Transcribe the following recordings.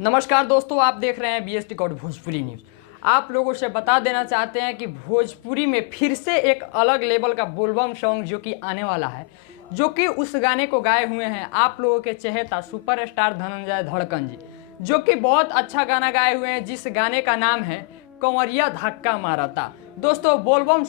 नमस्कार दोस्तों, आप देख रहे हैं BS रिकॉर्ड भोजपुरी न्यूज़। आप लोगों से बता देना चाहते हैं कि भोजपुरी में फिर से एक अलग लेवल का बोलबम सॉन्ग जो कि आने वाला है, जो कि उस गाने को गाए हुए हैं आप लोगों के चहेता सुपरस्टार धनंजय धड़कन जी, जो कि बहुत अच्छा गाना गाए हुए हैं, जिस गाने का नाम है कंवरिया धक्का मारता। दोस्तों बोलबम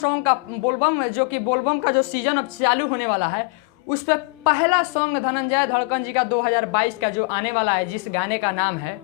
का जो सीजन अब चालू होने वाला है, उस पर पहला सॉन्ग धनंजय धड़कन जी का 2022 का जो आने वाला है, जिस गाने का नाम है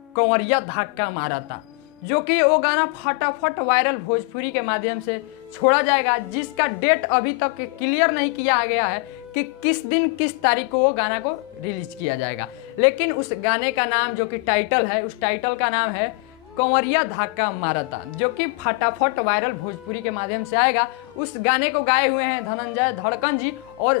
कंवरिया धक्का मारता, जो कि वो गाना फटाफट वायरल भोजपुरी के माध्यम से छोड़ा जाएगा, जिसका डेट अभी तक क्लियर नहीं किया गया है कि किस दिन किस तारीख को वो गाना को रिलीज किया जाएगा। लेकिन उस गाने का नाम जो कि टाइटल है, उस टाइटल का नाम है कंवरिया धक्का मारता, जो कि फटाफट वायरल भोजपुरी के माध्यम से आएगा। उस गाने को गाए हुए हैं धनंजय धड़कन जी और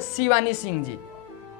शिवानी सिंह जी,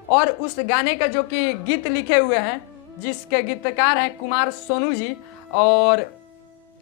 और उस गाने का जो कि गीत लिखे हुए हैं, जिसके गीतकार हैं कुमार सोनू जी, और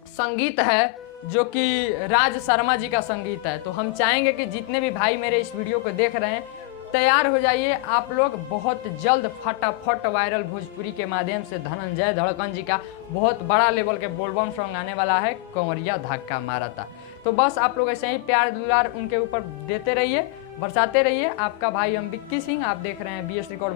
संगीत है जो कि राज शर्मा जी का संगीत है। तो हम चाहेंगे कि जितने भी भाई मेरे इस वीडियो को देख रहे हैं, तैयार हो जाइए आप लोग। बहुत जल्द फटाफट वायरल भोजपुरी के माध्यम से धनंजय धड़कन जी का बहुत बड़ा लेवल के बोलबम सॉन्ग आने वाला है, कंवरिया धक्का मारता। तो बस आप लोग ऐसे ही प्यार दुलार उनके ऊपर देते रहिए, बरसाते रहिए। आपका भाई विक्की सिंह, आप देख रहे हैं BS रिकॉर्ड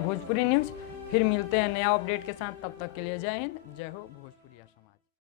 भोजपुरी न्यूज़। फिर मिलते हैं नया अपडेट के साथ, तब तक के लिए जय हिंद, जय हो भोजपुरी।